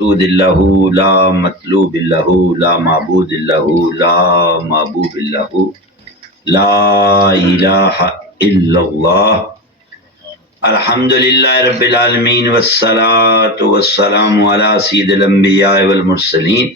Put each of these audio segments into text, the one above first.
مقصود اللہ لا مطلوب اللہ لا معبود اللہ لا معبود اللہ لا الہ الا اللہ الحمد للہ رب العالمین والصلاة والسلام علی سید الانبیاء والمرسلین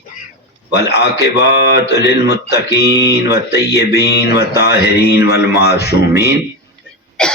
والعاقبات للمتقین والطیبین والطاہرین والمعصومین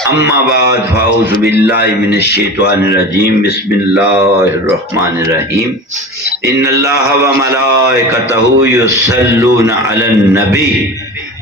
اما بعد فاعوذ باللہ من الشیطان الرجیم بسم اللہ الرحمن الرحیم ان اللہ وملائکتہ یصلون علی النبی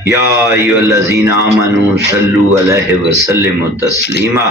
یا ایھا الذین آمنوا صلوا علیہ وسلموا تسلیما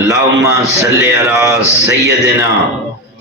اللہم صلی علی سیدنا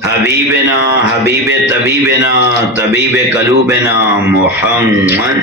حبیبنا حبیب طبیبنا طبیب قلوبنا محمد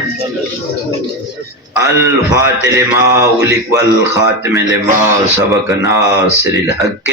الفاتح لما اغلق والخاتم لما سبق ناصر الحق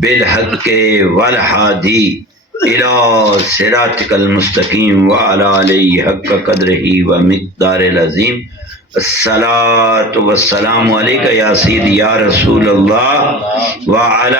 بالحق والہادی الى صراطک المستقیم وعلی آلہ حق قدرہ ومقدار العظیم الصلاۃ والسلام علیکہ یا سیدی یا رسول اللہ وعلی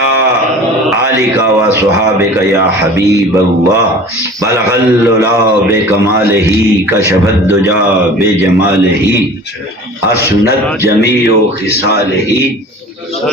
آلک وصحابک یا حبیب اللہ بلغ العلا بکمالہ کشف الدجا بجمالہ حسنت جمیع خصالہ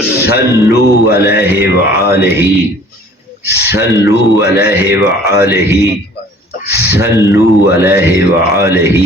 صلوا علیہ وآلہ صلوا علیہ وآلہ صلوا علیہ وآلہ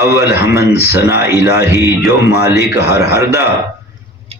اول حمد ثنا الہی جو مالک ہر ہردا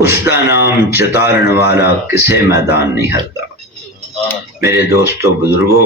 اس کا نام چتارن والا کسے میدان نہیں ہردا۔ میرے دوستو بزرگو،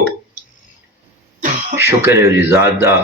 شکر ہے ذات دا،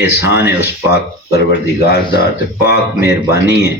احسان ہے اس پاک پروردگار دا تے پاک مہربانی ہے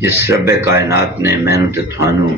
جس رب کائنات نے مینوں تے تھانوں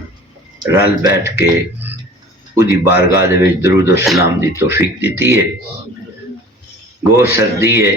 رل بیٹھ کے اودی بارگاہ دے وچ درود و سلام دی توفیق دیتی ہے۔ گو سردی ہے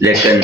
لیکن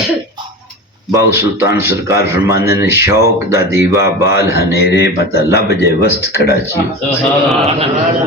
باو سلطان سرکار فرماندے نے شوق دا دیوا بال ہنیرے متا لب جے وسط کھڑا چی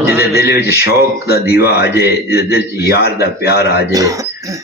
جدے دل وچ شوق دا دیوا آ جائے، جدے دل وچ یار دا پیار آ جائے،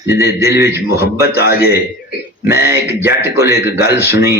جدے دل وچ محبت آ جائے۔ میں ایک جٹ کو ایک گل سنی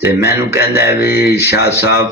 تے مینوں کہندا ہے بھی شاہ صاحب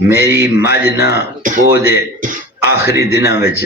میری مجھ نہ او دے آخری دناں وچ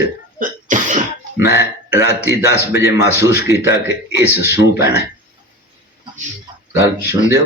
میں راتی 10 بجے محسوس کیتا کہ اس سو پینا ہے۔ گل سن دیو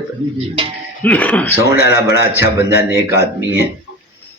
سون والا بڑا اچھا بندہ نیک آدمی ہے،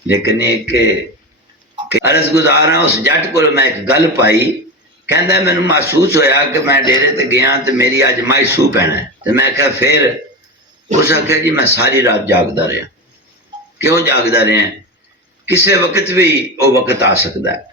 لیکن ایک عرض گزار ہاں اس جٹ کو میں ایک گل پائی، کہندا ہے مینوں محسوس ہویا کہ میں ڈیرے تے گیا تے میری اج مائی سو پینا ہے۔ تے میں کہا پھر اس آخیا جی میں ساری رات جاگدا رہا۔ کیوں جاگدا رہا؟ کسے وقت بھی وہ وقت آ سکتا ہے۔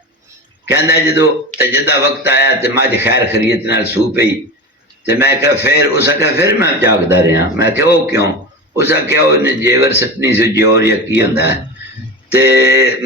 کہندا ہے جدو جدہ وقت آیا تے مجھ خیر خریت نال سو پئی تے میں کہا پھر اس آخیا پھر میں جاگدا رہا۔ میں کہا وہ کیوں؟ اس آخیا انہیں جیور سٹنی سے جوور یا کی ہوندا ہے تے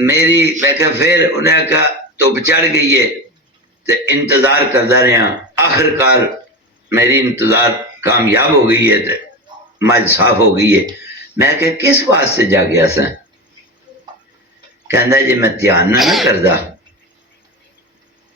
میری میں کہا پھر انہیں کہا تو چڑھ گئی ہے تے انتظار کردا رہا، آخرکار میری انتظار کامیاب ہو گئی ہے تے مجھ صاف ہو گئی ہے۔ میں کہا کس واسطے جاگیا سا؟ کہندا جی میں دھیان نہ کردا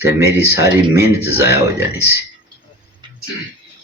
تے میری ساری محنت ضائع ہو جانی سی،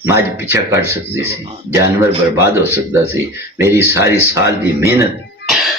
مجھ پیچھا کٹ سکتی سی، جانور برباد ہو سکتا سی، میری ساری سال دی محنت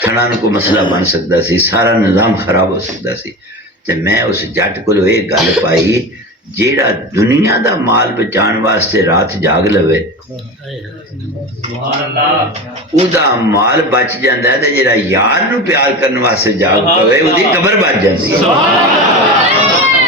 تھڑان کو مسئلہ بن سکتا سی، سارا نظام خراب ہو سکتا سی۔ تے میں اس جٹ کو ایک گل پائی، جیڑا دنیا دا مال بچان واسطے رات جاگ لوے او دا مال بچ جاندا ہے تے جیڑا یار نو پیار کرنے واسطے جاگ پوے او دی قبر بچ جاندی ہے۔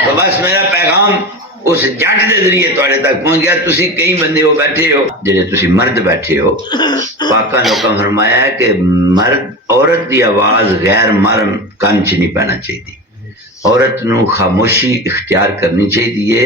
تو بس میرا پیغام اس جٹ دے ذریعے تواڈے تک پہنچ گیا۔ تسی کئی بندے ہو بیٹھے ہو جڑے تسی مرد بیٹھے ہو، پاکاں لوکاں فرمایا ہے کہ مرد عورت دی آواز غیر مرم کان چ نہیں پینا چاہیے، عورت نو خاموشی اختیار کرنی چاہیے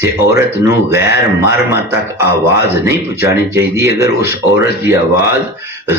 تے عورت نو غیر مرمہ تک آواز نہیں پہنچانی چاہیے۔ اگر اس عورت دی آواز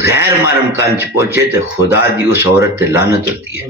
غیر مرم کان چ پہنچے تے خدا دی اس عورت تے لعنت ہوتی ہے۔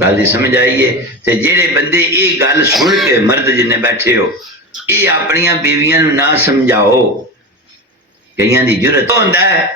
گل دی سمجھ آئیے؟ تے جڑے بندے یہ گل سن کے مرد جنے بیٹھے ہو یہ اپنیاں بیویاں نو نہ سمجھاؤ، کئیاں دی جرت ہوندا ہے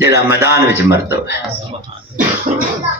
جڑا میدان وچ مرد ہوے،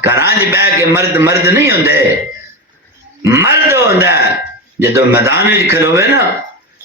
گھراں وچ بیٹھ کے مرد نہیں ہوندے، مرد ہوندا ہے جدو میدان وچ کھلوے نا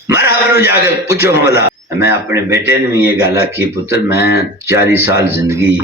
مرحبا نو جا کے پوچھو حملہ۔ میں اپنے بیٹے نے یہ گل آکھی، پتر میں 40 سال زندگی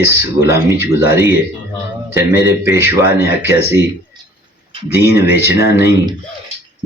اس غلامی چ گزاری ہے تے میرے پیشوا نے آکھیا سی دین ویچنا نہیں،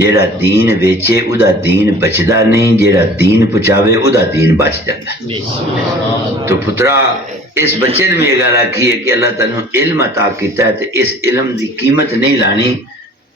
جیڑا دین ویچے او دا دین بچدا نہیں، جیڑا دین پہنچاوے او دا دین بچ جاتا ہے۔ تو پترا اس بچے نے یہ گل آکھی ہے کہ اللہ تعالیٰ نے علم عطا کیتا ہے تے اس علم دی قیمت نہیں لانی،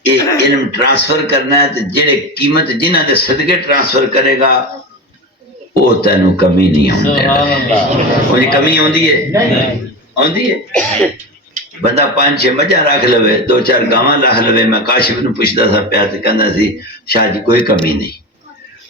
یہ علم ٹرانسفر کرنا ہے تے جڑے قیمت جنہ دے صدقے ٹرانسفر کرے گا وہ تینوں کمی نہیں ہوندی، کمی ہوندی ہے۔ بندہ 5-6 مجھا رکھ لوے، 2-4 گاواں رکھ لوے، میں کاشف نو پوچھتا سا پیا تے کہندا سی شاہ جی کوئی کمی نہیں۔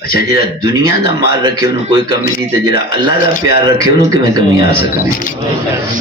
اچھا جڑا دنیا دا مال رکھے انہوں کوئی کمی نہیں تے جڑا اللہ دا پیار رکھے انہوں کیویں کمی آ سکتی؟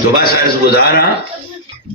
تو بس عرض گزارا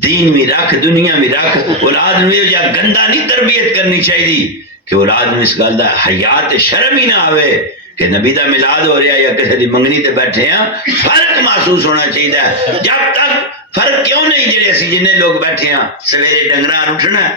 دین بھی رکھ، دنیا بھی رکھ، اولاد نو یہ جا گندا نہیں تربیت کرنی چاہیے کہ اولاد نو اس گل دا حیات شرم ہی نہ آوے کہ نبی دا میلاد ہو رہا یا کسی دی منگنی تے بیٹھے ہیں، فرق محسوس ہونا چاہیے۔ جب تک فرق کیوں نہیں جڑے اسی جنہیں لوگ بیٹھے ہیں سویرے ڈنگراں اٹھنا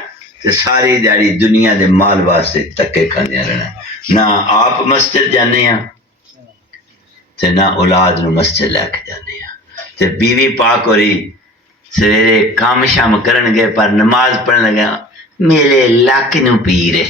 تے ساری دیہڑی دنیا دے مال واسطے تکے کھاندے رہنا، نہ آپ مسجد جانے ہیں تے نہ اولاد نو مسجد لے کے جانے ہیں، تے بیوی پاک ہو رہی سویرے کام شام کرن گے پر نماز پڑھن لگا میرے لک نو پیر ہے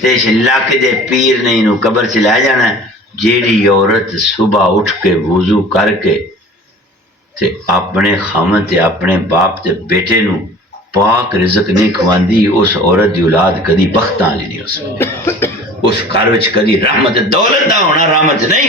تے لک دے پیر نہیں نو قبر چ لے جانا۔ جیڑی عورت صبح اٹھ کے وضو کر کے تے اپنے خامن تے اپنے باپ تے بیٹے نو پاک رزق نہیں کھواندی اس عورت دی اولاد کدی بختاں والی نہیں ہو سکتی، اس گھر وچ کدی رحمت دولت دا ہونا رحمت نہیں۔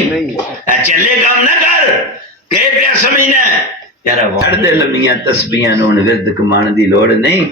اے چلے کام نہ کر کہ پیا سمجھنا یار وڑ دے لمیاں تسبیحاں نوں ورد کمان دی لوڑ نہیں،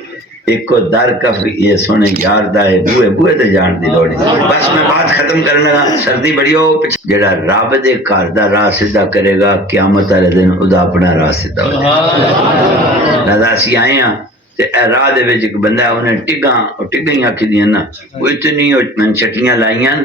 ایک کو در کف یہ سونے یار دا ہے بوئے تے جان دی لوڑ نہیں۔ بس میں بات ختم کرنا، سردی بڑی ہو، جڑا رب دے گھر دا راہ سیدھا کرے گا قیامت والے دن ادا اپنا راہ سیدھا ہو جائے گا۔ لہذا اسی آئے ہیں تے اے راہ دے وچ ایک بندہ انہیں ٹگاں ہی آکھی دیاں نا، وہ اتنی من چٹیاں لائیاں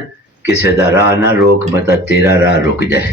کسے دا راہ نہ روک متا تیرا راہ رک جائے،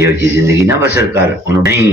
یہ جی زندگی نہ بسر کر، انہوں نہیں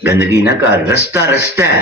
گندگی نہ کر، رستہ ہے،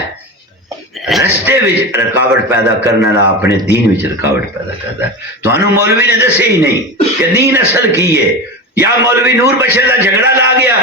رستے وچ رکاوٹ پیدا کرنے والا اپنے دین وچ رکاوٹ پیدا کرتا ہے۔ تو انہوں مولوی نے دسے ہی نہیں کہ دین اصل کی ہے، یا مولوی نور بشیر دا جھگڑا لا گیا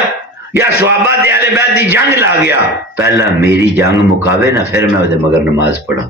یا صحابہ دے اہل بیت دی جنگ لا گیا، پہلا میری جنگ مکاوے نہ پھر میں وہ مگر نماز پڑھا۔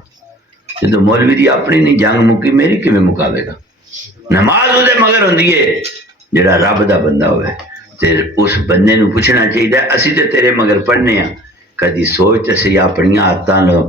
جب مولوی دی اپنی نہیں جنگ مکی میری کیویں مکاوے گا؟ نماز وہ مگر ہوندی ہے جڑا رب دا بندہ ہوئے تے اس بندے نو پوچھنا چاہیے اسی تے تیرے مگر پڑھنے ہیں، کدی سوچ تے سی اپنی عادتاں لو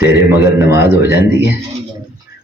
تیرے مگر نماز ہو جاندی ہے۔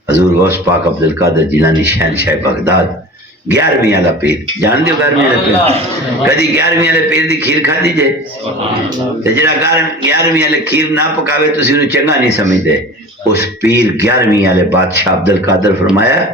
حضور غوث پاک عبدالقادر جیلانی شہنشاہ بغداد 11ویں والا پیر جان دیو، 11ویں والا پیر کدی 11ویں والے پیر دی کھیر کھادی جے تے جڑا 11ویں والے کھیر نہ پکاوے تسی انہوں چنگا نہیں سمجھدے۔ اس پیر 11ویں والے بادشاہ عبدالقادر فرمایا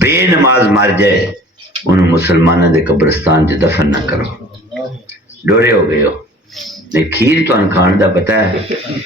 بے نماز مر جائے انہوں مسلمانوں دے قبرستان چ دفن نہ کرو، ڈورے ہو گئے ہو۔ نہیں کھیر تو کھان دا پتہ ہے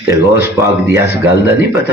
تے غوث پاک دی اس گل دا نہیں پتہ۔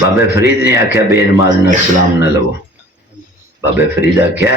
بابے فرید نے آکھیا بے نماز نال سلام نہ لو، بابے فرید آکھیا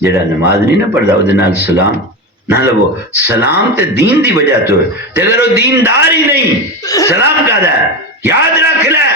جڑا نماز نہیں نہ پڑھدا او دے نال سلام نہ لو۔ سلام تے دین دی وجہ تو ہے تے اگر وہ دیندار ہی نہیں سلام کا ہے، یاد رکھ لے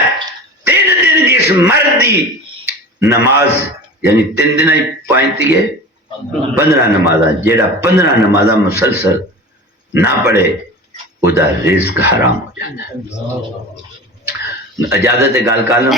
3 دن جس مرد دی نماز یعنی 3 دن پائنتی ہے 15 نمازاں، جیڑا 15 نمازاں مسلسل نہ پڑھے او دا رزق حرام ہو جاتا ہے۔ اجازت گل کر لوں،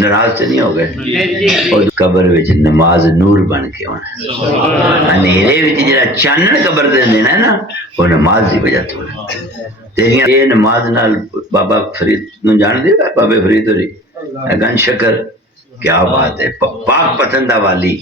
ناراض تو نہیں ہو گئے؟ اور قبر وچ نماز نور بن کے ہونا، اندھیرے وچ جڑا چانن قبر دے دینا نا وہ نماز دی وجہ تو ہے۔ تیریاں یہ نماز نال بابا فرید نو جان دے بابے فرید ہوری گن شکر کیا بات ہے، پاک پتندہ والی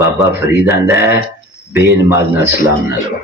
بابا فرید آندا ہے بے نماز نہ سلام نہ لو۔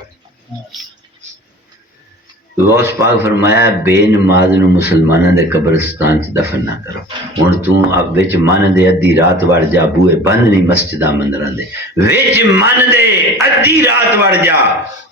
غوث پاک فرمایا بے نماز نو مسلمانوں دے قبرستان چ دفن نہ کرو۔ ہن تو اب وچ من دے ادھی رات وڑ جا بوئے بند نہیں مسجداں مندراں دے، وچ من دے ادھی رات وڑ جا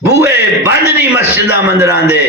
بوئے بند نہیں مسجداں مندراں دے،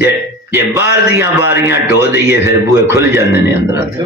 جے باہر دیاں باریاں ڈھو دئیے پھر بوئے کھل جاندے نے اندراں دے،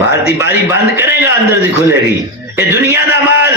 باہر دی باری بند کرے گا اندر دی کھلے گی۔ اے دنیا دا مال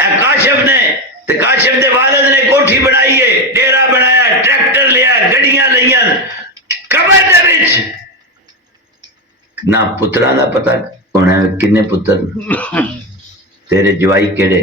اے کاشف نے تے کاشف دے والد نے کوٹھی بنائی ہے، ڈیرا بنایا، ٹریکٹر لیا، گڑیاں لیاں، قبر دے وچ نہ پتراں دا پتہ ہونا کنے پتر تیرے جوائی کیڑے،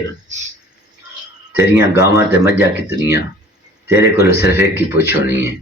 تیریاں گاواں تے مجھاں کتنیاں، تیرے کول صرف ایک ہی پوچھ ہونی ہے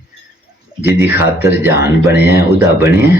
جدی خاطر جان بنے ہیں ادا بنے ہیں،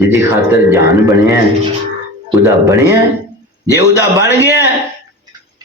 جدی خاطر جان بنے ہیں ادا بنے ہیں، جے ادا بن گیا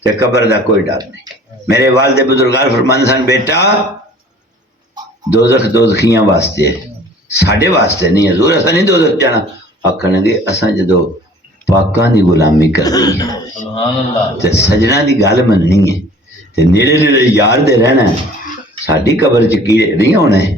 تے قبر دا کوئی ڈر نہیں۔ میرے والد بزرگار فرماندے سن بیٹا دوزخ دوزخیاں واسطے ہے، ساڈے واسطے نہیں، حضور اساں نہیں دوزخ جانا۔ آکھن گے اساں جدو پاکاں دی غلامی کرنی ہے تے سجنا دی گل مننی ہے تے نیڑے نیڑے یار دے رہنا ہے، ساڈی قبر چ کیڑے نہیں ہونا ہے۔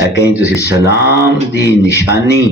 اے کہیں تسی سلام دی نشانی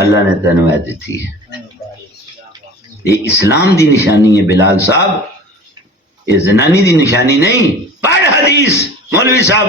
اللہ نے تینوں اے دتی ہے، یہ اسلام دی نشانی ہے بلال صاحب، یہ زنانی دی نشانی نہیں۔ پڑھ حدیث مولوی صاحب،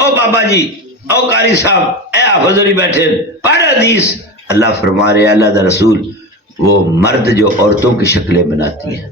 او بابا جی، او قاری صاحب، اے حافظ علی بیٹھے، پڑھ حدیث۔ اللہ فرما رہے اللہ دا رسول، وہ مرد جو عورتوں کی شکلیں بناتی ہیں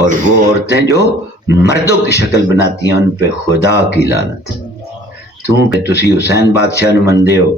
اور وہ عورتیں جو مردوں کی شکل بناتی ہیں ان پہ خدا کی لعنت۔ تو کہ تسی حسین بادشاہ نو مندے ہو،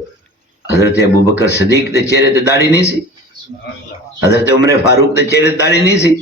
حضرت ابو بکر صدیق دے چہرے تے داڑھی نہیں سی، حضرت عمر فاروق دے چہرے تے داڑھی نہیں سی،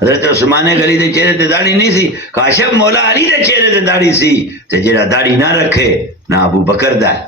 حضرت عثمان غنی دے چہرے تے داڑھی نہیں سی، کاشف مولا علی دے چہرے تے داڑھی سی، تے جڑا داڑھی نہ رکھے نہ ابو بکر دا ہے،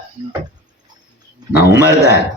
نہ عمر دا ہے،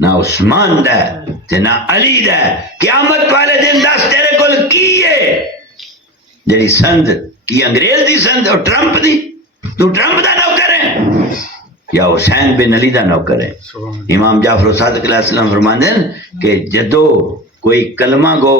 نہ عثمان دا ہے تے نہ علی دا ہے۔ قیامت والے دن دس تیرے کول کی ہے جڑی سند کی انگریز دی سند اور ٹرمپ دی؟ تو ٹرمپ دا نوکر ہے یا حسین بن علی دا نوکر ہے؟ امام جعفر صادق علیہ السلام فرماندے ہیں کہ جدو کوئی کلمہ گو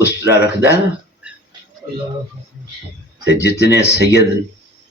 اس طرح رکھدا ہے نا تے جتنے سید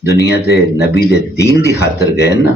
دنیا تے نبی دے دین دی خاطر گئے نا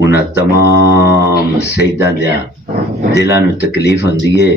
انہاں تمام سیداں دیاں دلاں نوں تکلیف ہوندی ہے،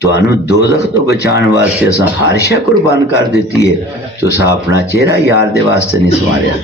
تانوں دوزخ تو بچان واسطے اساں ہر شے قربان کر دیتی ہے، تو اساں اپنا چہرہ یار دے واسطے نہیں سواریا۔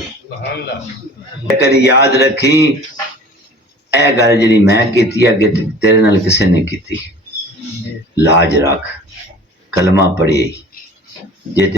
کدی یاد رکھی اے گل جڑی میں کیتی اگے تیرے نال کسے نے کیتی، لاج رکھ، کلمہ پڑھی جے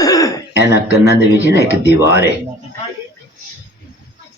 اینا کناں دے وچ نا ایک دیوار ہے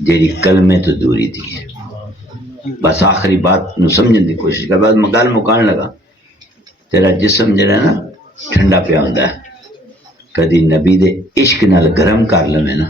جیڑی کلمے تو دوری دی ہے۔ بس آخری بات نو سمجھن دی کوشش کر، بعد میں گل مکان لگا۔ تیرا جسم جڑا نا ٹھنڈا پیا ہوندا ہے، کدی نبی دے عشق نال گرم کر لویں نا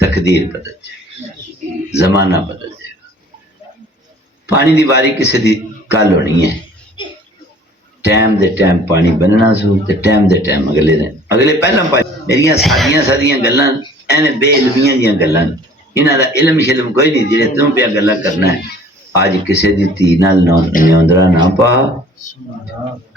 تقدیر بدل جائے گا، زمانہ بدل جائے گا۔ پانی دی باری کسی دی کل ہونی ہے، ٹائم دے ٹائم پانی بننا سو تے ٹائم دے ٹائم اگلے پہلا پانی۔ میریاں سادیاں گلاں ایویں بے علمیاں دیاں گلاں، انہاں دا علم شلم کوئی نہیں، جڑے توں پیا گلاں کرنا ہے۔ آج کسی دی تھی نال نیوندرا نہ پا،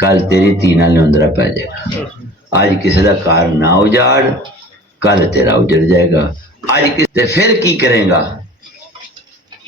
کل تیری تھی نال نیوندرا پہ جائے گا۔ آج کسی دا کار نہ اجاڑ، کل تیرا اجڑ جائے گا۔ آج کسی پھر کی کریں گا؟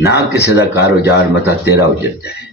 نہ کسی دا کار اجاڑ متا تیرا اجڑ جائے،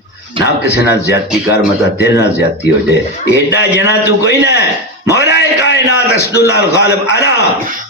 نہ کسی نال زیادتی کر متا تیرے نال زیادتی ہو جائے۔ ایڈا جنا تو کوئی نہ ہے۔ مولا کائنات اسد اللہ الغالب علی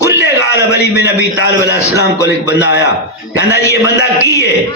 کل غالب علی بن ابی طالب علیہ السلام کو ایک بندہ آیا، کہنا یہ بندہ کی ہے؟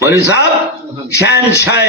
مولوی صاحب شہنشاہ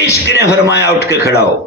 عشق نے فرمایا اٹھ کے کھڑا ہو،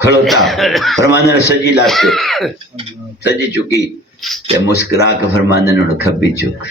کھڑوتا فرمانے نے سجی لاستے سجی چکی کہ مسکرا کے فرمانے نے کھبی چک۔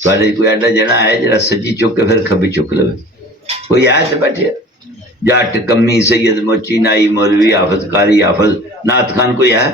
کوئی ایڈا جنا ہے جڑا سجی چک کے پھر کھبی چک لو؟ کوئی آئے تو بیٹھے جٹ کمی سید موچی نائی مولوی حافظ قاری حافظ نعت خان کوئی ہے؟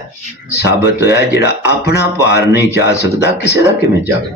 ثابت ہویا جڑا اپنا پار نہیں چاہ سکتا کسی دا کیویں چاہے؟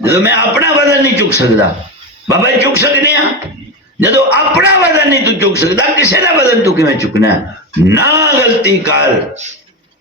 جدو میں اپنا وزن نہیں چک سکتا، بابا چک سکنے ہاں، جدو اپنا وزن نہیں تو چک سکتا کسی دا وزن تو کیویں چکنا ہے؟ نہ غلطی کر،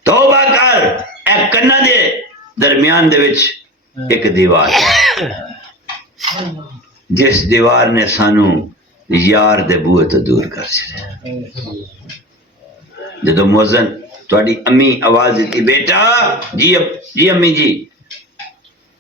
توبہ کر۔ اے کناں دے درمیان دے وچ ایک دیوار، جس دیوار نے سانو یار دے بوئے تو دور کر چلے۔ جدو موزن تھوڑی امی آواز دیتی بیٹا جی امی جی،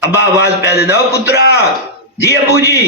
ابا آواز پہ دے دو پترا جی ابو جی،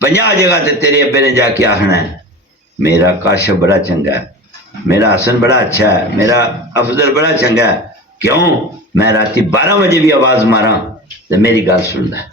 50 جگہ تے تیرے ابے نے جا کے آخنا ہے میرا کاشف بڑا چنگا ہے، میرا حسن بڑا اچھا ہے، میرا افضل بڑا چنگا ہے، کیوں میں راتی 12 بجے بھی آواز مارا تو میری گل سندا ہے،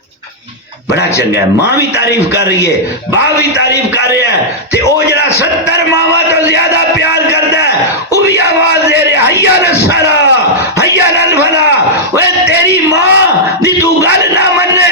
بڑا چنگا ہے۔ ماں بھی تعریف کر رہی ہے، باپ بھی تعریف کر رہے ہیں، تے او جڑا 70 ماواں تو زیادہ پیار کردا ہے وہ بھی آواز دے رہے حی علی الصلاۃ حی علی الفلاح۔ اوے تیری ماں دی تو گل نہ منے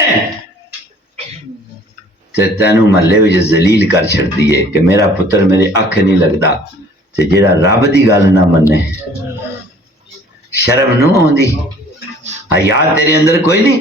تے تے تینوں محلے وچ ذلیل کر چھڑدی ہے کہ میرا پتر میرے اکھ نہیں لگدا، تے جڑا رب دی گل نہ منے شرم نہ ہوندی؟ حیا تیرے اندر کوئی نہیں؟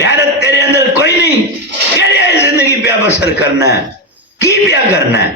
غیرت تیرے اندر کوئی نہیں؟ کیڑی زندگی پیا بسر کرنا ہے؟ کی پیا کرنا ہے؟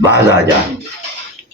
باز آ جا،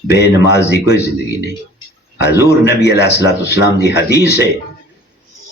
بے نماز دی کوئی زندگی نہیں۔ حضور نبی علیہ السلام دی حدیث ہے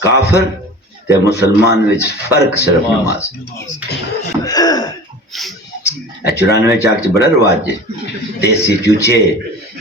کافر تے مسلمان وچ فرق صرف نماز۔ 94 چاک چ بڑا رواج ہے، دیسی چوچے،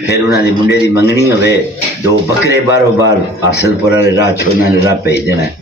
پھر انہاں دی منڈے دی منگنی ہوئے، 2 بکرے بارو بار حاصل پور والے راہ چھوڑنے والے راہ بھیج دینا ہے۔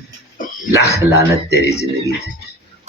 لکھ لعنت تیری زندگی تے۔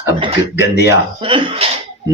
اب گندیا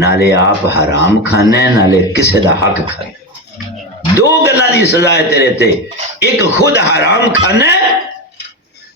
نالے آپ حرام کھانا ہے نالے کسے دا حق کھانا ہے۔ 2 گلاں دی سزا ہے تیرے تے، ایک خود حرام کھانا ہے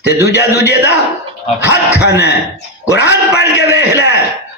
تے دوجا دوجے دا حق کھانا ہے۔ قرآن پڑھ کے دیکھ لے،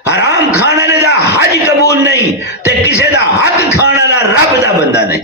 حرام کھانا نے دا حج قبول نہیں تے کسے دا حق کھانا نہ رب دا بندہ نہیں۔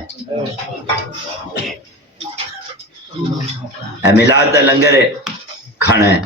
اے میلاد دا لنگر ہے کھانا ہے،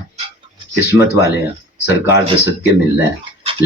قسمت والے ہیں، سرکار دے صدقے ملنا ہے،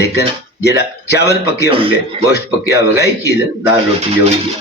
لیکن جڑا چاول پکے ہوں گے، گوشت پکیا ہوگا، ہی چیز ہے دال روٹی جو ہوگی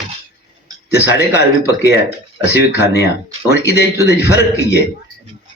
تے سارے گھر بھی پکے ہے، اسی بھی کھانے ہیں۔ ہن ادھے تو فرق کی ہے؟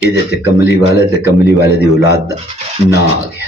ادھے تے کملی والے دی اولاد دا نا آ گیا۔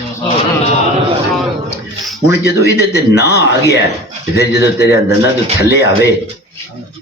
ہن جدو ادھے تے نا آ گیا پھر جدو تیرے اندر نہ تو تھلے آوے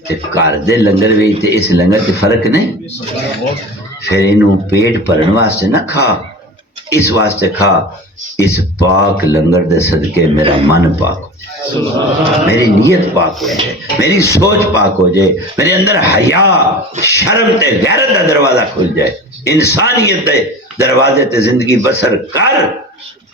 تے گھر دے لنگر وچ تے اس لنگر تے فرق نہیں۔ پھر انہوں پیٹ بھرن واسطے نہ کھا، اس واسطے کھا اس پاک لنگر دے صدقے میرا من پاک ہو جائے، میری نیت پاک ہو جائے، میری سوچ پاک ہو جائے، میرے اندر حیا شرم تے غیرت دا دروازہ کھل جائے، انسانیت دے دروازے تے زندگی بسر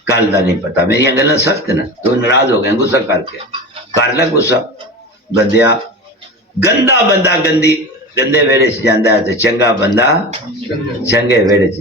کل دا نہیں پتا۔ میری گلاں سخت نا، تو ناراض ہو گئے غصہ کر کے، کر لے غصہ بندیا۔ گندا بندہ گندے ویڑے سے جاندہ ہے تے چنگا بندہ چنگے ویڑے سے۔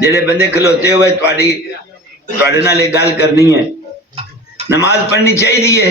جڑے بندے کھلوتے ہوئے تواڈے نال گل کرنی ہے، نماز پڑھنی چاہیے،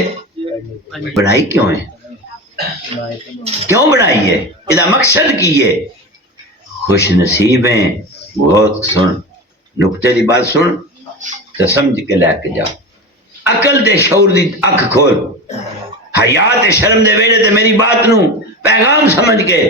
بڑھائی کیوں ہے؟ کیوں بڑھائی ہے؟ یہ مقصد کی ہے؟ خوش نصیب ہیں، بہت سن نقطے دی بات سن تو سمجھ کے لے کے جا، عقل تے شعور دی اکھ کھول، حیا تے شرم دے ویڑے تے میری بات نو پیغام سمجھ کے۔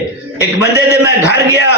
ایک بندے دے میں گھر گیا،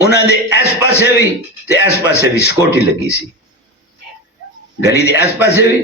انہاں دے اس پاسے بھی تے اس پاسے بھی سکوٹی لگی سی، گلی دے اس پاسے بھی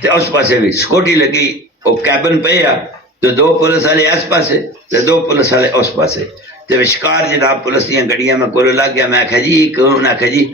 تے اس پاسے بھی سکوٹی لگی، وہ کیبن پہ آ تو 2 پولیس والے اس پاسے تے 2 پولیس والے اس پاسے تے وشکار جناب پولیس دیاں گڑیاں میں کول لگ گیا۔ میں آخیا جی کیوں؟ انہوں نے آخیا جی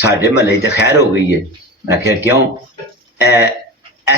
ساڈے محلے تے خیر ہو گئی ہے۔ میں آخیا کیوں؟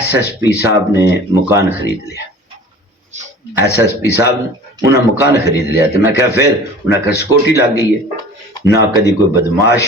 SSP صاحب نے مکان خرید لیا، SSP صاحب نے انہوں نے مکان خرید لیا۔ تو میں کہا پھر انہوں نے کہا سکوٹی لگ گئی ہے، نہ کدی کوئی بدماش،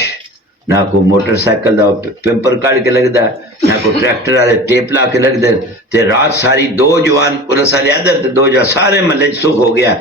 نہ کوئی موٹر سائیکل دا پیمپر کاٹ کے لگ دا، نہ کوئی ٹریکٹر والے ٹیپ لا کے لگ دے۔ تے رات ساری 2 جوان پولیس والے ادھر تے 2 جوان سارے محلے سکھ ہو گیا۔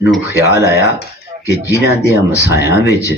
نو خیال آیا کہ جنہاں دے مسایاں وچ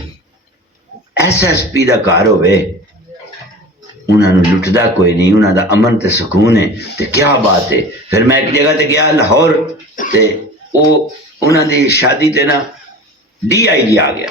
SSP دا کار ہوئے انہوں نے لٹدا کوئی نہیں، انہوں دا امن تے سکون ہے، تے کیا بات ہے۔ پھر میں ایک جگہ تے گیا لاہور، تے انہوں دی شادی تے نا DIG آ گیا۔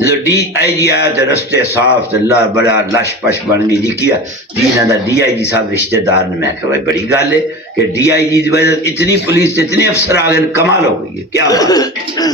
جو DIG آیا تے رستے صاف تے اللہ بڑا لش پش بن گئی جی کیا جی انہوں دا DIG صاحب رشتہ دار نے۔ میں کہا بھائی بڑی گل ہے کہ DIG دی وجہ اتنی پولیس تے اتنے افسر آ گئے، کمال ہو گئی ہے، کیا بات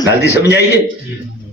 گل دی سمجھائیے۔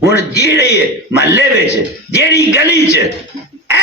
ہن جیڑی محلے وچ جیڑی گلی چ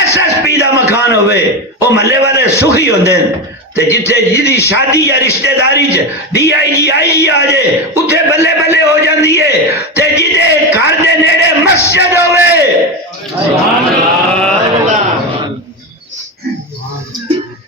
SSP دا مکان ہوئے وہ محلے والے سکھی ہوندے ہیں، تے جتھے جدی شادی یا رشتہ داری چ DIG IG آ جائے اتھے بلے بلے ہو جاندی ہے، تے جدے گھر دے نیڑے مسجد ہوئے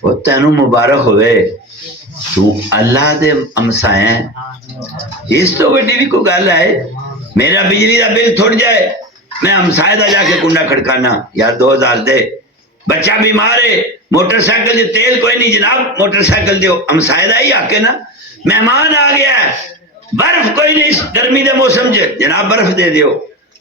وہ تینوں مبارک ہوئے، تو اللہ دے ہمسائیں اس تو وڈی بھی کوئی گل ہے؟ میرا بجلی دا بل تھوڑ جائے میں ہمسائے دا جا کے کنڈا کھڑکانا یا 2000 دے، بچہ بیمار ہے موٹر سائیکل دے تیل کوئی نہیں جناب موٹر سائیکل دیو، ہمسائے دا ہی آ کے نا۔ مہمان آ گیا ہے برف کوئی نہیں گرمی دے موسم چ جناب برف دے دیو،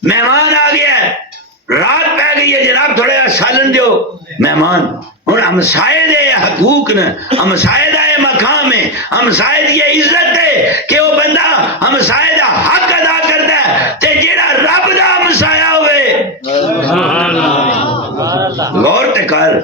مہمان آ گیا ہے رات پہ گئی ہے جناب تھوڑا جا سالن دیو مہمان۔ ہن ہمسائے دے حقوق نے، ہمسائے دا یہ مقام ہے، ہمسائے دی یہ عزت ہے کہ وہ بندہ ہمسائے دا حق ادا کرتا ہے تے جیڑا رب دا ہمسایا ہوئے غور تے کر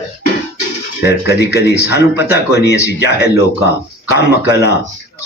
پھر کدی کدی سانو پتہ کوئی نہیں، اسی جاہل لوکاں، کم عقلاں،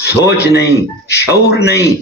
سوچ نہیں، شعور نہیں،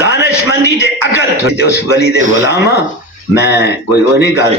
دانش مندی تے عقل تھوڑی اس ولی دے غلاماں میں کوئی وہ نہیں کر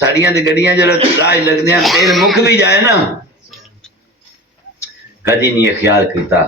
ساڑیاں دے گڑیاں جو راج لگ دیاں تیل مک بھی جائے نا کدی نہیں یہ خیال کیتا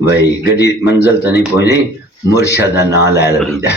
بھئی گڑی منزل تو نہیں پہنچی مرشد دا نام لے لوی دا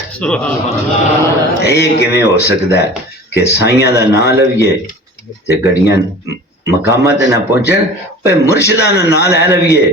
اے کیویں ہو سکدا ہے کہ سائیاں دا نام لویے تے گڑیاں مقامات تے نہ پہنچن پہ مرشداں دا نام لے لویے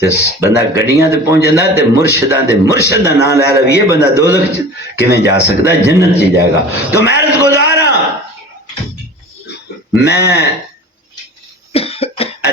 تے بندہ گڑیاں تے پہنچ جاندا تے مرشداں دے مرشد دا نام لے لویے بندہ دوزخ کیویں جا سکدا ہے جنت چ جائے گا تو میں عرض گزار ہاں میں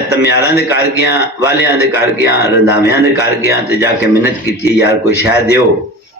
تمیاراں دے کر گیا والیاں دے کر گیا رنداویاں دے کر گیا تے جا کے منت کیتی یار کوئی شے دیو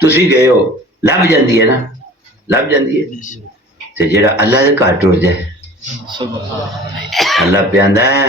تسی گئے ہو لب جاندی ہے نا لب جاندی ہے تے جڑا اللہ دے گھر ٹر جائے اللہ پیاندا ہے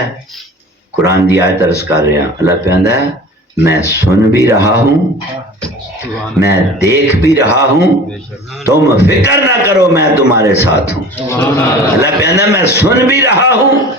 قرآن دی آیت عرض کر رہے ہیں اللہ پیاندا ہے میں سن بھی رہا ہوں میں دیکھ بھی رہا ہوں تم فکر نہ کرو میں تمہارے ساتھ ہوں اللہ پیاندا ہے میں سن بھی رہا ہوں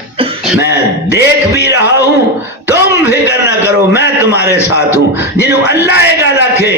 میں دیکھ بھی رہا ہوں تم فکر نہ کرو میں تمہارے ساتھ ہوں جنہوں اللہ ایک رکھے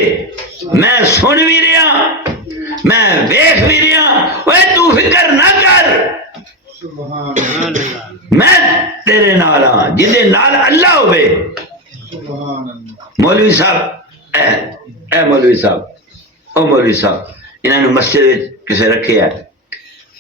میں سن بھی رہا میں دیکھ بھی رہا وہ تو فکر نہ کر میں تیرے نال ہاں جدے نال اللہ ہوئے مولوی صاحب اے مولوی صاحب او مولوی صاحب انہوں نے مسجد کسے رکھے ہے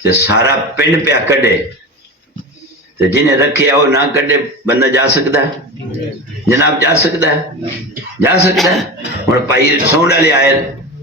تے سارا پنڈ پہ کڈے تے جنہیں رکھے وہ نہ کڈے بندہ جا سکتا ہے جناب جا سکتا ہے جا سکتا ہے اور بھائی ساؤنڈ والے آئے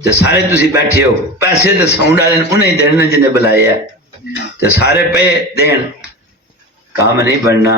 تے سارے تسی بیٹھے ہو پیسے تے ساؤنڈ والے انہیں دینے جنہیں بلائے ہے تے سارے پہ دین کام نہیں بننا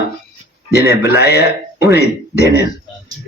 جنہیں بلائے ہے انہیں دینے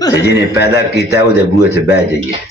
تے جنہیں پیدا کیتا ہے وہ دے بوئے تے بہ جائیے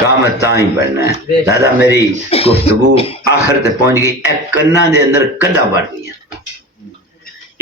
کام تاں ہی بننا ہے دادا میری گفتگو آخر تے پہنچ گئی ایک کنہ دے اندر کدا بڑھنی ہے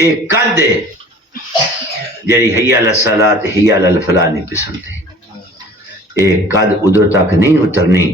ایک قد ہے جڑی حی علی الصلاۃ حی علی الفلاح نہیں پسند ایک قد ادھر تک نہیں اترنی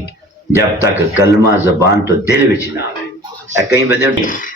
جب تک کلمہ زبان تو دل وچ نہ آئے کئی بندے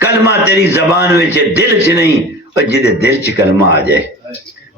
کلمہ تیری زبان وچ دل چ نہیں اور جدے دل چ کلمہ آ جائے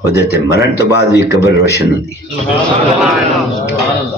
وہ تے مرن تو بعد بھی قبر روشن ہوتی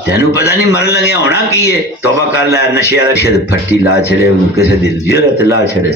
تینوں پتہ نہیں مرن لگیا ہونا کی ہے توبہ کر لے نشے والا شد پھٹی لا چھڑے انہوں کسے دل زیرت لا چھڑے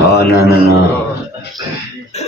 ہاں نا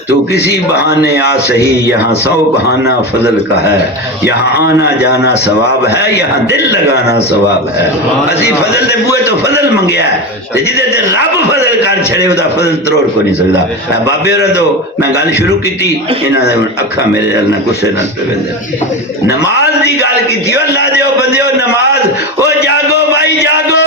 تو کسی بہانے آ سہی یہاں 100 بہانہ فضل کا ہے یہاں آنا جانا ثواب ہے یہاں دل لگانا ثواب ہے اسی فضل دے بوئے تو فضل منگیا ہے جدے تے رب فضل کر چھڑے ہوتا فضل تروڑ کو نہیں سکتا بابے اور تو میں گل شروع کی تھی انہاں دے اکھاں میرے جل نہ غصے نہ پوندے نماز دی گل کی تھی اللہ دیو بندیو نماز او جاگو بھائی جاگو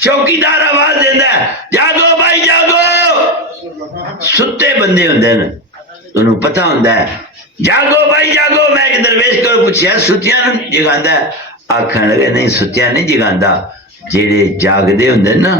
چوکیدار آواز دیندا ہے جاگو بھائی جاگو ستے بندے ہوندے نا انہوں پتہ ہوندا ہے جاگو بھائی جاگو میں ایک درویش کو پوچھیا ستیاں جگاندا ہے آکھن لگے نہیں ستیاں نہیں جگاندا جڑے جاگدے ہوندے نا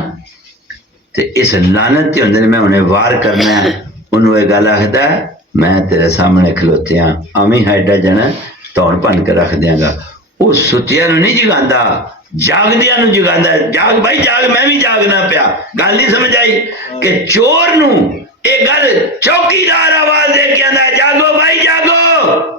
تے اس لعنت تے ہوندے میں انہیں وار کرنا ہے انہوں یہ گل آکھدا ہے میں تیرے سامنے کھلوتے ہاں امی ہیڈا جنا توڑ پن کے رکھ دیاں گا وہ ستیاں نو نہیں جگاندا جاگدیاں نو جگاندا ہے جاگ بھائی جاگ میں بھی جاگنا پیا گل نہیں سمجھ آئی کہ چور نو ایک گل چوکیدار آواز دے کے آندا ہے جاگو بھائی جاگو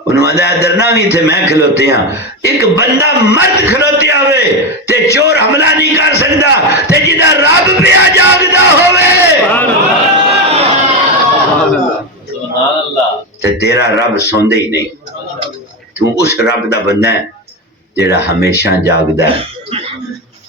انہوں آندا ہے درنا بھی تھے میں کھلوتے ہاں ایک بندہ مرد کھلوتے ہوئے تے چور حملہ نہیں کر سکتا تے جدہ رب پیا جاگدا ہوئے تے تیرا رب سوندے ہی نہیں تو اس رب دا بندہ ہے جیڑا ہمیشہ جاگدا ہے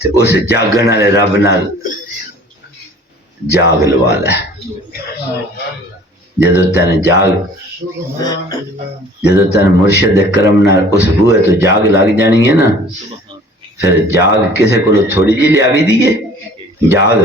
تے اس جاگن والے رب نال جاگ لوا لے جدو تین جاگ جدو تین مرشد کرم نال اس بوئے تو جاگ لگ جانی ہے نا پھر جاگ کسے کو تھوڑی جی لیا بھی دیئے جاگ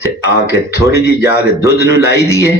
تے آ کے تھوڑی جی جاگ دودھ نو لائی دیئے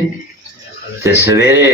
تے سویرے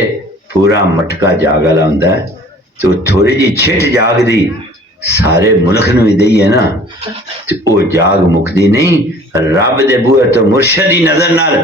پورا مٹکا جاگ والا ہوندا ہے تو تھوڑی جی چھٹ جاگ دی سارے ملک نو بھی دئی ہے نا تو او جاگ مکدی نہیں رب دے بوئے تو مرشدی نظر نال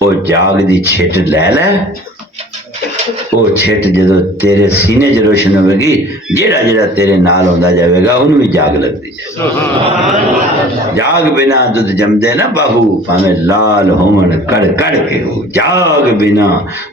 او جاگ دی چھٹ لے لے وہ چھٹ جدو تیرے سینے چ روشن ہوے گی، جیڑا جیڑا تیرے نال ہوندا جاوے گا انہوں بھی جاگ لگتی جائے۔ جاگ بنا دودھ جمدے نہ بہو، پاویں لال ہون کڑ کڑ کے ہو۔ جاگ بنا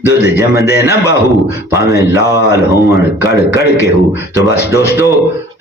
دودھ جمدے نہ بہو، پاویں لال ہون کڑ کڑ کے ہو۔ تو بس دوستو،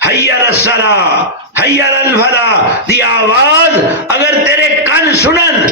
حی علی الصلاۃ حی علی الفلاح دی آواز اگر تیرے کن سنن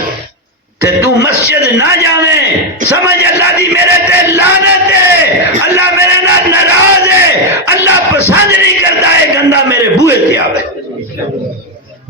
تے تو مسجد نہ جاویں، سمجھ اللہ دی میرے تے لعنت ہے، اللہ میرے نال ناراض ہے، اللہ پسند نہیں کرتا ہے گندا میرے بوئے تے آوے۔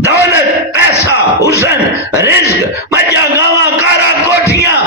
دولت، پیسہ، حسن، رزق، مجھا گاواں کارا کوٹھیاں،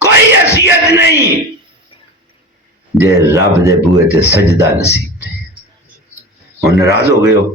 کوئی حیثیت نہیں جے رب دے بوئے تے سجدہ نصیب نہیں۔ ہن ناراض ہو گئے ہو،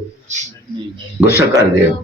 غصہ کر گئے ہو،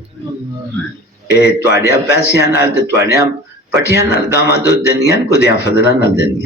اے تواڈیاں پیسیاں نال تے تواڈیاں پٹھیاں نال گاواں دودھ دینیاں کو دیاں فضلاں نال دینیاں۔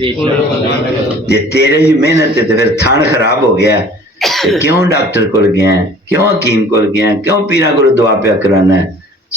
جے تیرے ہی محنت ہے تے پھر تھان خراب ہو گیا ہے، کیوں ڈاکٹر کول گیا ہے، کیوں حکیم کول گیا ہے، کیوں پیراں کول دعا پیا کرانا ہے؟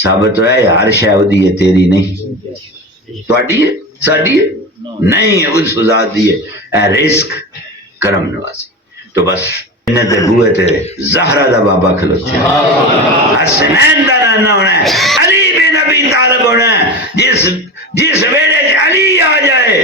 ثابت ہوا ہے ہر شے اودی ہے، تیری نہیں، تواڈی ہے، ساڈی ہے نہیں، اس ذات دی ہے۔ اے رزق کرم نوازی۔ تو بس جنت دے بوئے تے زہرا دا بابا کھلوتے ہیں، حسنین دا نانا ہونا ہے، علی بن ابی طالب ہونا ہے۔ جس ویڑے چ علی آ جائے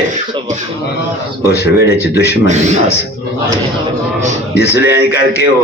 اس ویڑے چ دشمن نہیں آ سکتا۔ جس لئے این کر کے وہ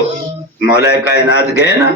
مولا کائنات گئے نا،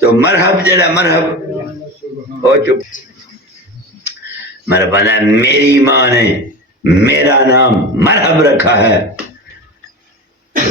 تو مرحب جڑا مرحب ہو چپ، میرا بنا میری ماں نے میرا نام مرحب رکھا ہے،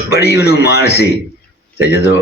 بڑی انہوں مان سی۔ تو جدو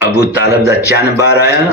ابو طالب دا چن بار آیا نا،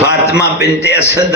فاطمہ بنت اسد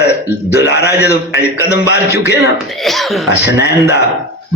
دلارا جدو قدم بار چکے نا، حسنین دا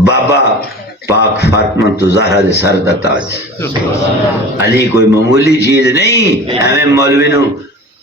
بابا پاک فاطمہ تو زہرا دے سر دا تاج۔ علی کوئی معمولی چیز نہیں، ہمیں مولوی نو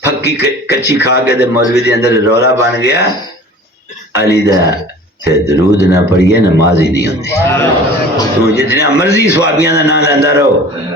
پھکی کچی کھا کے دے مولوی دے اندر رولا بن گیا، علی دا تے درود نہ پڑھیے نماز ہی نہیں ہوتی۔ تو جتنا مرضی صحابیاں دا نام لیندہ رہو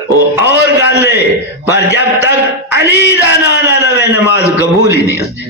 وہ اور گل ہے، پر جب تک علی دا نام نہ لوے نماز قبول ہی نہیں ہوتی۔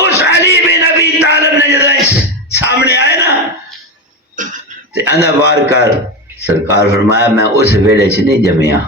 اس علی بن ابی طالب نے جب سامنے آئے نا تے اندر وار کر، سرکار فرمایا میں اس ویڑے چ نہیں جمیا،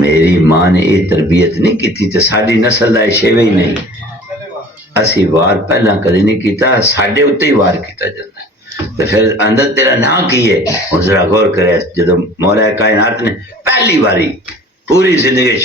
میری ماں نے یہ تربیت نہیں کی تھی تے ساڈی نسل دا شیوے ہی نہیں، اسی وار پہلا کدی نہیں کیتا، ساڈے اتے ہی وار کیتا جاتا ہے۔ تو پھر اندر تیرا نام کی ہے؟ اور ذرا غور کرے، جدو مولا کائنات نے پہلی باری پوری زندگی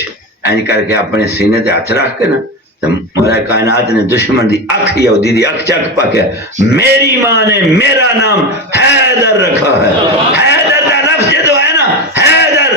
این کر کے اپنے سینے تے ہاتھ رکھ کے نا، تو مولا کائنات نے دشمن دی اکھ یہودی دی اکھ چک پا کے میری ماں نے میرا نام حیدر رکھا ہے۔ حیدر کا لفظ جدو ہے نا، حیدر،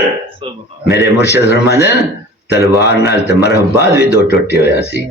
میرے مرشد فرماتے ہیں تلوار نال تے مرحب بعد بھی دو ٹوٹے ہویا سی،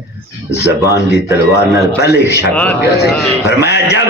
زبان دی تلوار نال پہلے ہی شک ہو گیا سی۔ فرمایا جب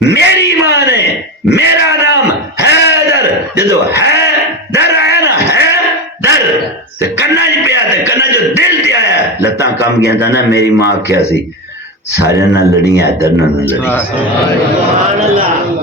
میری ماں نے میرا نام حیدر، جدو حیدر آیا نا، حیدر تے کنا جی پیا تے کنا جو دل تے آیا، لتاں کم گیا تھا نا، میری ماں کیا سی سارے نہ لڑی، حیدر نہ لڑی۔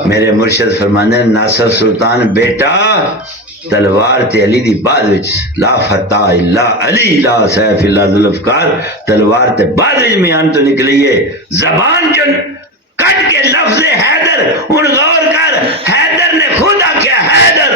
میرے مرشد فرماندے ہیں ناصر سلطان بیٹا تلوار تے علی دی بعد وچ، لا فتح الا علی لا سیف الا ذوالفقار، تلوار تے بعد وچ میان تو نکلیے، زبان جو کٹ کے لفظ حیدر، ان غور کر، حیدر نے خود آکھیا حیدر،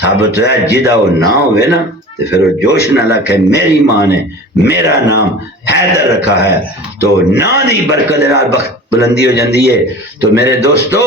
ثابت ہے جدا وہ نہ ہوئے نا تو پھر وہ جوش نہ لکھے میری ماں نے میرا نام حیدر رکھا ہے، تو نا دی برکت بخت بلندی ہو جاندی ہے۔ تو میرے دوستو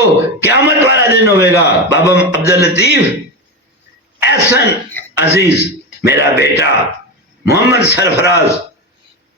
قیامت والا دن ہوئے گا، بابا عبداللطیف احسن عزیز میرا بیٹا محمد سرفراز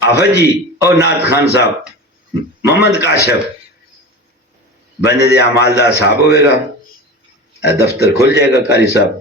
آفت جی اور نعت خان صاحب محمد کاشف بندے دے اعمال دا صاحب ہوئے گا، دفتر کھل جائے گا قاری صاحب،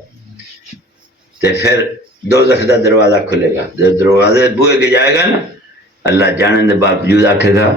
تے پھر دوزخ دا دروازہ کھلے گا، جب دروازے بوئے کے جائے گا نا، اللہ جاننے دے باوجود آکھے گا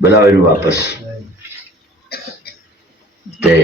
بلاؤ انہوں واپس، تے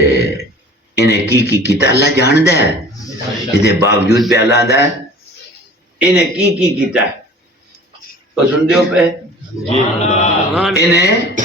انہیں کی کیتا اللہ جان دے، جدے باوجود پہ اللہ دے انہیں کی کیتا ہے، تو سن دیو پہ انہیں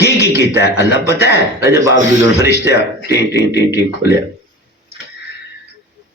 کی کیتا ہے اللہ پتہ ہے، جدے باوجود ان فرشتے ٹین ٹین ٹین ٹین کھولیا،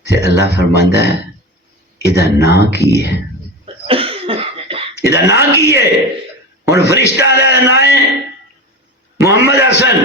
تے اللہ فرماندہ ہے ادھا نا کی ہے، ادھا نا کی ہے، ان فرشتہ علیہ نائیں محمد حسن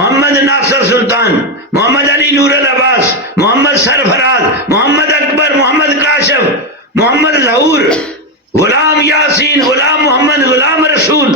محمد ناصر سلطان، محمد علی نور العباس، محمد سرفراز، محمد اکبر، محمد کاشف، محمد ظہور، غلام یاسین، غلام محمد، غلام رسول.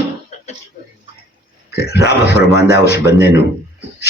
رب فرماندا اس بندے نو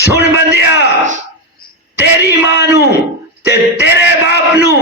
سن بندیا، تیری ماں نو تے تیرے باپ نو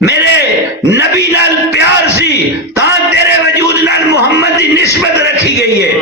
میرے نبی نال پیار سی تاں تیرے وجود نال محمد دی نسبت رکھی گئی ہے.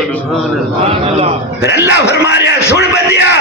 پھر اللہ فرما رہا سن بندیا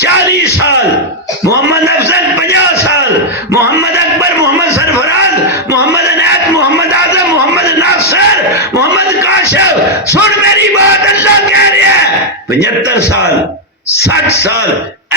40 سال محمد افضل، 50 سال محمد اکبر، محمد سرفراز، محمد عنایت، محمد اعظم، محمد ناصر، محمد کاشف، سن میری بات، اللہ کہہ رہا ہے 75 سال 60 سال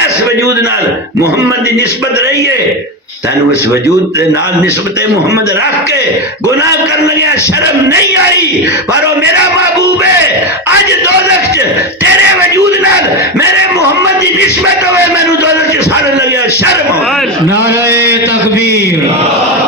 اس وجود نال محمد دی نسبت رہی ہے. تینو اس وجود نال نسبت محمد رکھ کے گناہ کر لگیا شرم نہیں آئی، پر وہ میرا محبوب ہے. اج دوزخ چ تیرے وجود نال میرے محمد دی نسبت ہوئے، مینوں دوزخ چ سڑن لگیا شرم ہو. نعرہ تکبیر،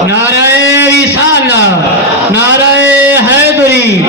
نعرہ رسالت، نعرہ حیدری،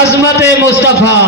عظمت مصطفیٰ،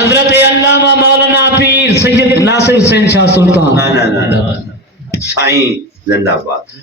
حضرت علامہ مولانا پیر سید ناصر حسین شاہ سلطان. نا سائیں زندہ باد.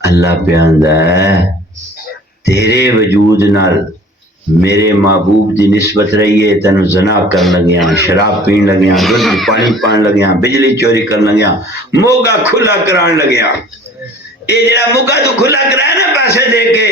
اللہ پیاندا ہے تیرے وجود نال میرے محبوب دی نسبت رہی ہے. تینوں زنا کرن لگیاں، شراب پین لگیاں، دودھ پانی پان لگیاں، بجلی چوری کرن لگیاں، موگا کھلا کران لگیاں. اے جڑا موگا تو کھلا کرایا نا پیسے دے کے،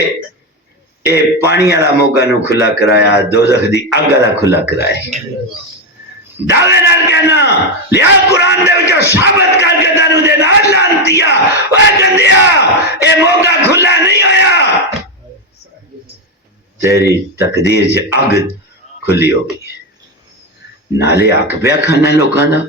اے پانی والا موگا نو کھلا کرایا، دوزخ دی اگ والا کھلا کرایا. دعوے نال کہنا لیا قرآن دے وچوں ثابت کر کے تینوں دے نال لانتیا اوے گندیا اے موقع کھلا نہیں ہویا، تیری تقدیر چ اگ کھلی ہو گئی. نالے حق پیا کھانا لوکاں دا.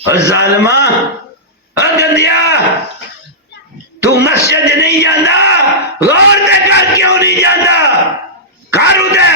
او ظالما، او گندیا، تو مسجد نہیں جاندا، غور تے کر کیوں نہیں جاندا؟ کارو دے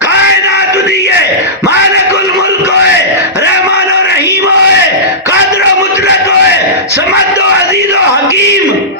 کائنات دیئے مالک الملک ہوئے، رحمان و رحیم ہوئے، قادر و مطلق ہوئے، سمد و عزیز و حکیم،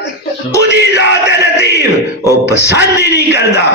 خودی ذات لطیف. او پسند ہی نہیں کردا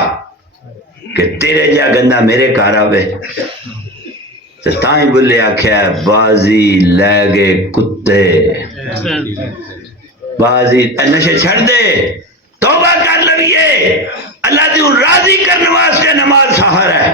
کہ تیرے جا گندہ میرے گھر آوے. تو تائیں بلے آکھیا بازی لے گئے کتے، بازی نشے چھڑ دے، توبہ کر لویے. اللہ دی راضی کرنے واسطے نماز سحر ہے.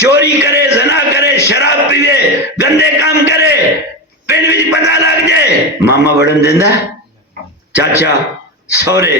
چوری کرے، زنا کرے، شراب پیوے، گندے کام کرے، پنڈ وچ پتہ لگ جائے ماما بڑھن دیندا، چاچا، سورے،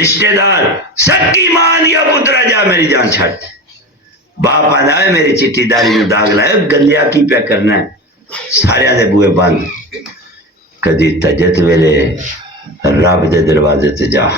رشتہ دار، سکی مان یا پترا جا میری جان چھڑ. باپ آندا ہے میری چٹی داری نو داغ لائے، گندیا کی پہ کرنا ہے. سارے دے بوئے بند. کدی تجت ویلے رب دے دروازے تے جا،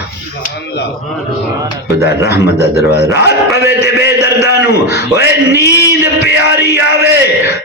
خدا رحمت دا دروازہ. رات پوے تے بے دردانو اوے نیند پیاری آوے،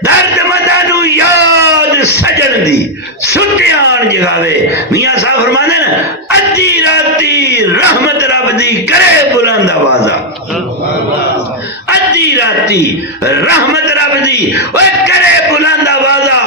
درد مدانو یاد سجن دی ستیان جگاوے. میاں صاحب فرمانے نا ادھی راتی رحمت رب دی کرے بلند آوازہ. ادھی راتی رحمت رب دی اوے کرے بلند آوازہ.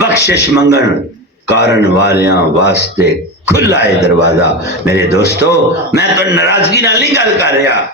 بخشش منگن کارن والیاں واسطے کھلا ہے دروازہ. میرے دوستو، میں تو ناراضگی نال نہیں گل کر رہا،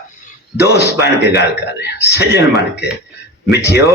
دوست بن کے گل کر رہا، سجن بن کے. مٹھیو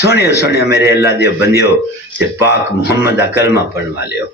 سنیو سنیو میرے اللہ دیو بندیو تے پاک محمد دا کلمہ پڑھن والے ہو.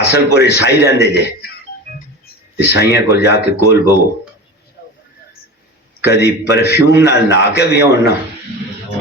اصل پور عیسائی رہندے جے، عیسائیاں کو جا کے کول بو، کدی پرفیوم نال نہا کے بھی ہون نا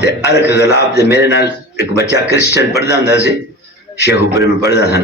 تے ارک گلاب دے. میرے نال ایک بچہ کرسچن پڑھدا ہوندا سی، شیخ اوپر میں پڑھدا سن،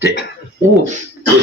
تے وہ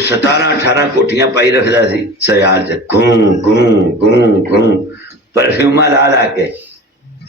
17-18 کوٹیاں پائی رکھدا سی سیال چ، گھوں گھوں گھوں گھوں پرفیوما لا لا کے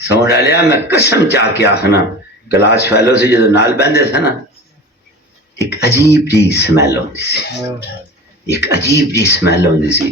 سو ڈالیا. میں قسم چاہ کے آخنا کلاس فیلو سے جدو نال بہندے تھے نا، ایک عجیب جی سمیل ہوندی سی، ایک عجیب جی سمیل ہوندی سی.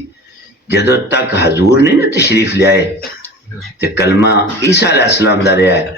جدو تک حضور نے نا تشریف لے آئے تے کلمہ عیسیٰ علیہ السلام دا رہا ہے،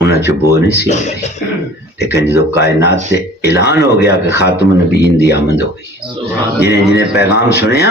انہاں چو بو نہیں سی ہوندی. لیکن جدو کائنات سے اعلان ہو گیا کہ خاتم النبیین دی آمد ہو گئی، جنہیں جنہیں پیغام سنیا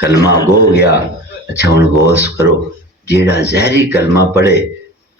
کلمہ گو گیا. اچھا ہن غوث کرو، جیڑا زہری کلمہ پڑھے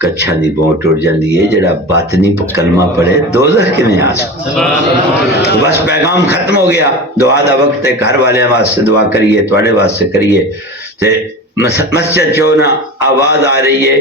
کچھا دی بون ٹوٹ جاندی ہے، جیڑا باطنی کلمہ پڑھے دوزخ کیویں آ سکدا. بس پیغام ختم ہو گیا. دعا دا وقت ہے، گھر والے واسطے دعا کریے، تواڈے واسطے کریے. تے مسجد چوں نا آواز آ رہی ہے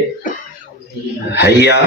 حیا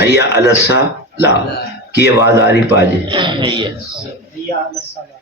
حیا الصلاۃ کی آواز آ رہی پاجی؟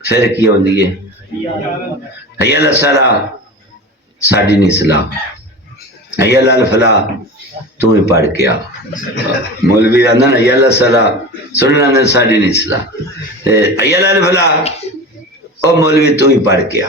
پھر کی ہوندی ہے حیا الصلاۃ ساڈی نہیں صلاح، حیا الفلاح تو ہی پڑھ کے آ۔ مولوی آندا نا حیا الصلاۃ سننا نے ساڈی نہیں صلاح، حیا الفلاح او مولوی تو ہی پڑھ کے آ،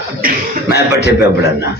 میں پٹھے پہ پڑھانا،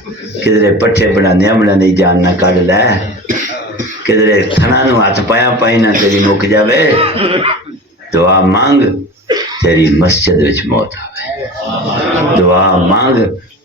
کدھرے پٹھے پڑھانے جان نہ کڈ لے، کدھرے تھنا نو ہاتھ پایا پائی نہ تیری مک جاوے، دعا مانگ تیری مسجد وچ موت آوے، دعا مانگ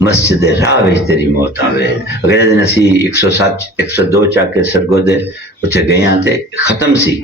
مسجد راہ وچ تیری موت آوے۔ اگلے دن اسی 107 102 چا کے سرگودے اتھے گئے ہاں تے ختم سی،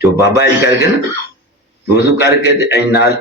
جو بابا اج کر کے نا وضو کر کے نال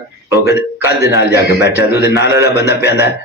کد نال جا کے بیٹھا تو نال والا بندہ پہندا ہے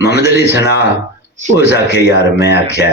محمد علی سنا، اس آکھے یار میں آکھیا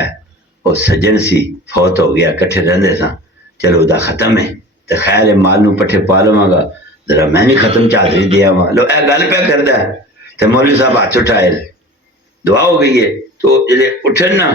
وہ سجن سی فوت ہو گیا کٹھے رہندے ساں، چلو دا ختم ہے تے خیر مال نو پٹھے پا لواں گا، ذرا میں نہیں ختم چادری دیا وا، لو اے گل پہ کردا ہے تے مولوی صاحب ہاتھ اٹھائے، دعا ہو گئی ہے تو جلے اٹھن نا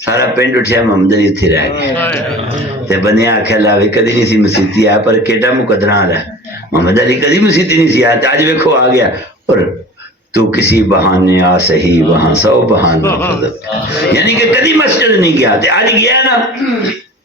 سارا پنڈ اٹھیا، محمد علی اتھے رہ گیا تے بندے آکھیا لاوی کدی نہیں سی مسیتی آیا پر کیڈا مقدراں ہے، محمد علی کدی مسیتی نہیں سی آیا، آج ویکھو آ گیا، اور تو کسی بہانے آ سہی وہاں 100 بہانے، یعنی کہ کدی مسجد نہیں گیا تے آج گیا نا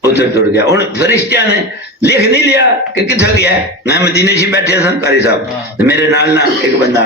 اتھے ٹر گیا۔ ہن فرشتیاں نے لکھ نہیں لیا کہ کتھا گیا ہے، میں مدینے سے بیٹھے سن قاری صاحب میرے نال نا ایک بندہ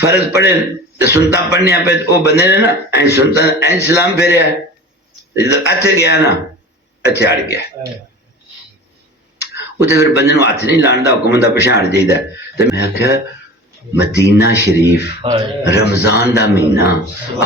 فرض پڑھے تے سنتا پڑھنے پہ وہ بندے نے نا این سنتا این سلام پھیریا جدو اتھے گیا نا اتھے اڑ گیا، اتھے پھر بندے نو ہاتھ نہیں لان دا حکم دا پچھاڑ جائیدا تے میں آکھیا مدینہ شریف رمضان دا مہینہ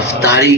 افطاری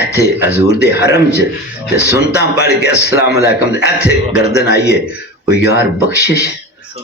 ایتھے حضور دے حرم چ تے سنتا پڑھ کے السلام علیکم ایتھے گردن آئیے، او یار بخشش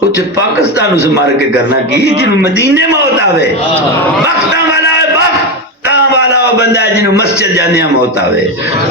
اتھے پاکستان سے مار کے کرنا کی جنہوں مدینے موت آوے، وقتاں والا ہے وقتاں والا وہ بندہ ہے جنہوں مسجد جانے موت آوے،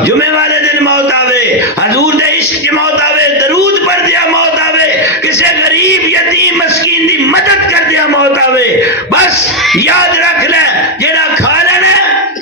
جمعے والے دن موت آوے، حضور دے عشق کی موت آوے، درود پڑھ دیا موت آوے، کسے غریب یتیم مسکین دی مدد کر دیا موت آوے، بس یاد رکھ لے جیڑا کھا لینا ہے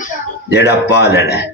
جیڑا پا لینا ہے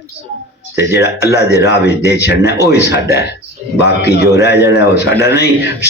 تے جیڑا اللہ دے راہ وچ دے چھڑنا ہے وہی ساڈا ہے، باقی جو رہ جانا ہے وہ ساڈا نہیں۔